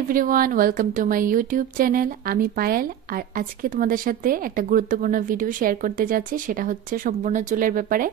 Everyone, welcome to my YouTube channel. আমি পায়েল, আর আজকে তোমাদের সাথে একটা গুরুত্বপূর্ণ ভিডিও শেয়ার করতে যাচ্ছি। সেটা হচ্ছে সম্পূর্ণ চুলের ব্যাপারে,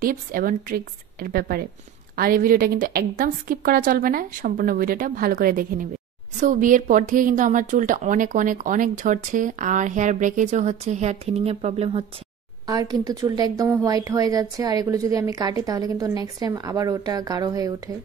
টিপস এবং ট্রিক্স এর ব্যাপারে। আর এই ভিডিওটা কিন্তু একদম স্কিপ করা চলবে না, সম্পূর্ণ ভিডিওটা ভালো করে দেখে নেবে। সো বিয়ের পর থেকে কিন্তু আমার চুলটা অনেক অনেক অনেক ঝরছে, আর হেয়ার ব্রেকেজও হচ্ছে, হেয়ার থিনিং এর প্রবলেম হচ্ছে, আর কিন্তু চুলটা একদম হোয়াইট হয়ে যাচ্ছে। আর এগুলো যদি আমি কাটি তাহলে কিন্তু নেক্সট টাইম আবার ওটা গাঢ় হয়ে ওঠে।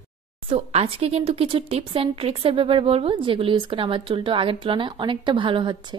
সো আজকে কিন্তু কিছু টিপস অ্যান্ড ট্রিক্সের ব্যাপারে বলবো, যেগুলো ইউজ করে আমার চুলটা আগের তুলনায় অনেকটা ভালো হচ্ছে।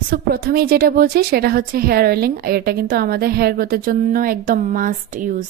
সো প্রথমেই যেটা বলছি সেটা হচ্ছে হেয়ার অয়েলিং। এটা কিন্তু আমাদের হেয়ার গ্রোথের জন্য একদম মাস্ট ইউজ।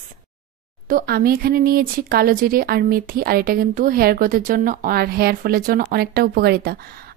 তো আমি এখানে নিয়েছি কালো জিরে আর মেথি, আর এটা কিন্তু হেয়ার গ্রোথের জন্য আর হেয়ার ফলের জন্য অনেকটা উপকারিতা।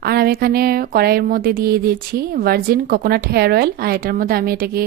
আর আমি এখানে কড়াইয়ের মধ্যে দিয়ে দিয়েছি ভার্জিন কোকোনাট হেয়ার অয়েল, আর এটার মধ্যে আমি এটাকে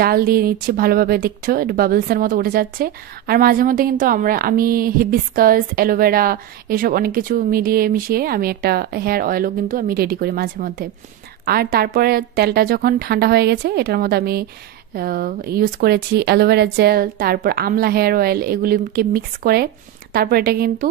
জাল দিয়ে নিচ্ছি ভালোভাবে। দেখছো এটা বাবলসের মতো উঠে যাচ্ছে। আর মাঝে মধ্যে কিন্তু আমি হিবিস্কাস, অ্যালোভেরা এসব অনেক কিছু মিশিয়ে আমি একটা হেয়ার অয়েলও কিন্তু আমি রেডি করি মাঝে মধ্যে। আর তারপরে তেলটা যখন ঠান্ডা হয়ে গেছে, এটার মধ্যে আমি ইউজ করেছি অ্যালোভেরা জেল, তারপর আমলা হেয়ার অয়েল, এগুলিকে মিক্স করে তারপর এটা কিন্তু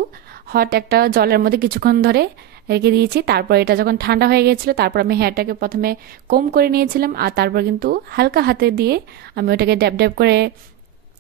হট একটা জলের মধ্যে কিছুক্ষণ ধরে রেখে দিয়েছি। তারপর এটা যখন ঠান্ডা হয়ে গেছিলো, তারপর আমি হেয়ারটাকে প্রথমে কোম করে নিয়েছিলাম, আর তারপর কিন্তু হালকা হাতে দিয়ে আমি ওটাকে ড্যাব ড্যাব করে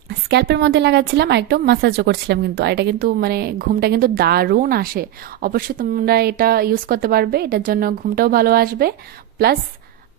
স্ক্যাল্পের মধ্যে লাগাচ্ছিলাম, আর একটু মাসাজও করছিলাম কিন্তু। আর এটা কিন্তু ঘুমটা কিন্তু দারুণ আসে। অবশ্যই তোমরা এটা ইউজ করতে পারবে, এটার জন্য ঘুমটাও ভালো আসবে, প্লাস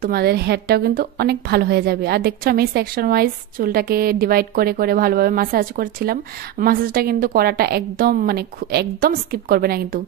তোমাদের হেয়ারটাও কিন্তু অনেক ভালো হয়ে যাবে। আর দেখছো আমি সেকশন ওয়াইজ চুলটাকে ডিভাইড করে করে ভালোভাবে মাসাজ করছিলাম। মাসাজটা কিন্তু করাটা একদম একদম স্কিপ করবে না কিন্তু।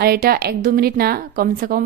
আর এটা 1-2 মিনিট না, কমসে কম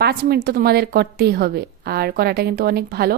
5 মিনিট তো তোমাদের করতেই হবে। আর করাটা কিন্তু অনেক ভালো।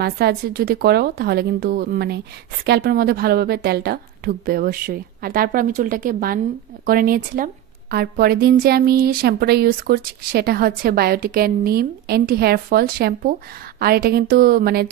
মাসাজ যদি করো তাহলে কিন্তু স্ক্যাল্পের মধ্যে ভালোভাবে তেলটা ঢুকবে অবশ্যই। আর তারপর আমি চুলটাকে বান করে নিয়েছিলাম। আর পরের দিন যে আমি শ্যাম্পুটা ইউজ করছি সেটা হচ্ছে বায়োটিকের নিম অ্যান্টি হেয়ার ফল শ্যাম্পু। আর এটা কিন্তু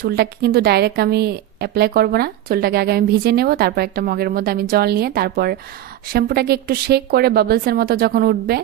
চুলটাকে কিন্তু ডাইরেক্ট আমি অ্যাপ্লাই করব না, চুলটাকে আগে আমি ভিজে নেব, তারপর একটা মগের মধ্যে আমি জল নিয়ে তারপর শ্যাম্পুটাকে একটু শেক করে বাবলসের মতো যখন উঠবে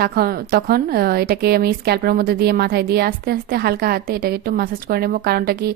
তখন তখন এটাকে আমি স্ক্যাল্পের মধ্যে দিয়ে মাথায় দিয়ে আস্তে আস্তে হালকা হাতে এটাকে একটু মাসাজ করে নেব। কারণটা কি,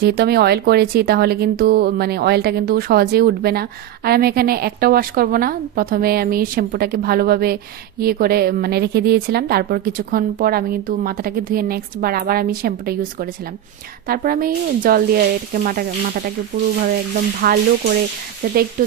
যেহেতু আমি অয়েল করেছি তাহলে কিন্তু অয়েলটা কিন্তু সহজেই উঠবে না। আর আমি এখানে একটা ওয়াশ করব না, প্রথমে আমি শ্যাম্পুটাকে ভালোভাবে ইয়ে করে রেখে দিয়েছিলাম। তারপর কিছুক্ষণ পর আমি কিন্তু মাথাটাকে ধুয়ে নেক্সট বার আবার আমি শ্যাম্পুটা ইউজ করেছিলাম। তারপর আমি জল দিয়ে এটাকে মাথাটাকে পুরোভাবে একদম ভালো করে,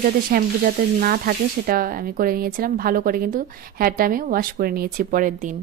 যাতে শ্যাম্পু যাতে না থাকে সেটা আমি করে নিয়েছিলাম। ভালো করে কিন্তু হেয়ারটা আমি ওয়াশ করে নিয়েছি পরের দিন।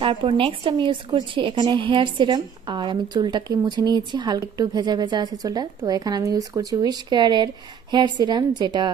তারপর নেক্সট আমি ইউজ করছি এখানে হেয়ার সিরাম, আর আমি চুলটাকে মুছে নিয়েছি, হালকা একটু ভেজা ভেজা আছে চুলটা। তো এখানে আমি ইউজ করছি উইশ কেয়ারের হেয়ার সিরাম, যেটা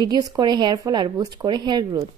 রিডিউস করে হেয়ার ফল আর বুস্ট করে হেয়ার গ্রোথ।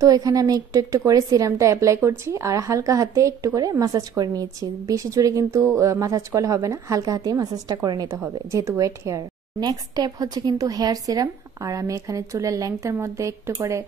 তো এখানে আমি একটু একটু করে সিরামটা অ্যাপ্লাই করছি, আর হালকা হাতে একটু করে মাসাজ করে নিয়েছি। বেশি জোরে কিন্তু মাসাজ করলে হবে না, হালকা হাতে মাসাজটা করে নিতে হবে যেহেতু ওয়েট হেয়ার। নেক্সট স্টেপ হচ্ছে কিন্তু হেয়ার সিরাম, আর আমি এখানে চুলের লেংথের মধ্যে একটু করে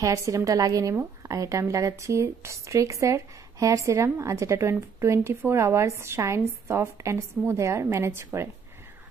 হেয়ার সিরামটা লাগিয়ে নেব। আর এটা আমি লাগাচ্ছি স্ট্রিক্সের হেয়ার সিরাম, আর যেটা 24 hours shine soft and smooth hair manage করে।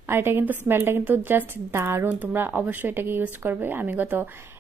আর এটা কিন্তু স্মেলটা কিন্তু জাস্ট দারুণ, তোমরা অবশ্যই এটাকে ইউজ করবে। আমি গত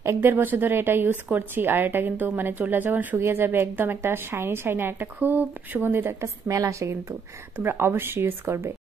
1-1.5 বছর ধরে এটা ইউজ করছি, আর এটা কিন্তু চুলটা যখন শুকিয়ে যাবে একদম একটা শাইনি শাইনি একটা খুব সুগন্ধিত একটা স্মেল আসে, কিন্তু তোমরা অবশ্যই ইউজ করবে।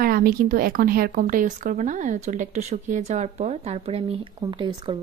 আর আমি কিন্তু এখন হেয়ার কমটা ইউজ করবো না, চুলটা একটু শুকিয়ে যাওয়ার পর তারপরে আমি কমটা ইউজ করব।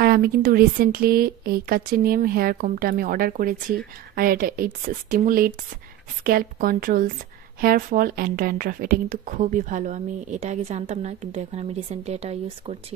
আর আমি কিন্তু রিসেন্টলি এই কাচ্চি নিম হেয়ার কমটা আমি অর্ডার করেছি, আর এটা it's stimulates scalp controls hair fall and dandruff. এটা কিন্তু খুবই ভালো, আমি এটা আগে জানতাম না, কিন্তু এখন আমি রিসেন্টলি এটা ইউজ করছি।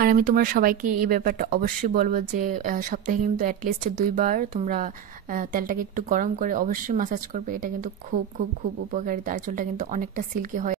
আর আমি তোমরা সবাইকে এই ব্যাপারটা অবশ্যই বলবো যে সপ্তাহে কিন্তু অ্যাটলিস্ট 2 বার তোমরা তেলটাকে একটু গরম করে অবশ্যই মাসাজ করবে। এটা কিন্তু খুব খুব খুব উপকারিতা, আর চুলটা কিন্তু অনেকটা সিল্কি হয়।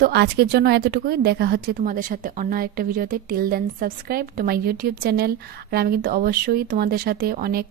তো আজকের জন্য এতটুকুই, দেখা হচ্ছে তোমাদের সাথে অন্য একটা ভিডিওতে। Till then subscribe to my YouTube channel. আর আমি কিন্তু অবশ্যই তোমাদের সাথে অনেক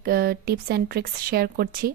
টিপস অ্যান্ড ট্রিক্স শেয়ার করছি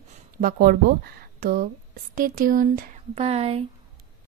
বা করব। তো স্টে টিউনড, বাই।